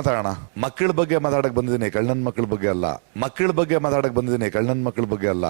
ಮಾತಾಡೋಣ. ಮಕ್ಕಳ ಬಗ್ಗೆ ಮಾತಾಡಕ್ ಬಂದಿದ್ದೀನಿ, ಕಳ್ಳನ ಮಕ್ಕಳ ಬಗ್ಗೆ ಅಲ್ಲ. ಮಕ್ಕಳ ಬಗ್ಗೆ ಮಾತಾಡಕ್ ಬಂದಿದ್ದೀನಿ, ಕಳ್ಳನ ಮಕ್ಕಳ ಬಗ್ಗೆ ಅಲ್ಲ.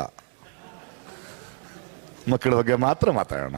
ಮಕ್ಕಳ ಬಗ್ಗೆ ಮಾತ್ರ ಮಾತಾಡೋಣ.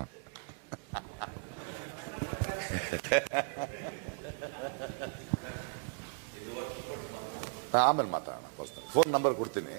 ಆಮೇಲೆ ಮಾತಾಡೋಣ. ಫೋನ್ ನಂಬರ್ ಕೊಡ್ತೀನಿ,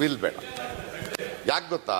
ವಿಲ್ ಬೇಡ. ಯಾಕೆ ಗೊತ್ತಾ,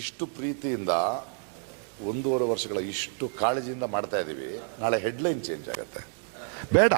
ಇಷ್ಟು ಪ್ರೀತಿಯಿಂದ 1.5 ವರ್ಷಗಳ ಇಷ್ಟು ಕಾಳಜಿಯಿಂದ ಮಾಡ್ತಾ ಇದ್ದೀವಿ. ನಾಳೆ ಹೆಡ್ಲೈನ್ ಚೇಂಜ್ ಆಗುತ್ತೆ. ಬೇಡ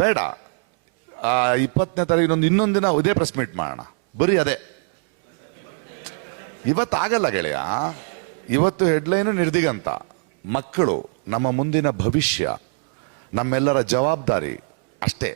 ಬೇಡ. 20ನೇ ತಾರೀಕು ಇನ್ನೊಂದು ದಿನ ಇದೇ ಪ್ರೆಸ್ ಮೀಟ್ ಮಾಡೋಣ, ಬರೀ ಅದೇ. ಇವತ್ತಾಗಲ್ಲ ಗೆಳೆಯ. ಇವತ್ತು ಹೆಡ್ಲೈನು ನಿರ್ದಿಗಂತ. ಮಕ್ಕಳು ನಮ್ಮ ಮುಂದಿನ ಭವಿಷ್ಯ, ನಮ್ಮೆಲ್ಲರ ಜವಾಬ್ದಾರಿ ಅಷ್ಟೇ.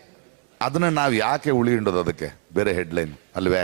ಅದನ್ನ ನಾವು ಯಾಕೆ ಉಳಿಯಿಂಡೋದು ಅದಕ್ಕೆ ಬೇರೆ ಹೆಡ್ಲೈನ್ ಅಲ್ವೇ?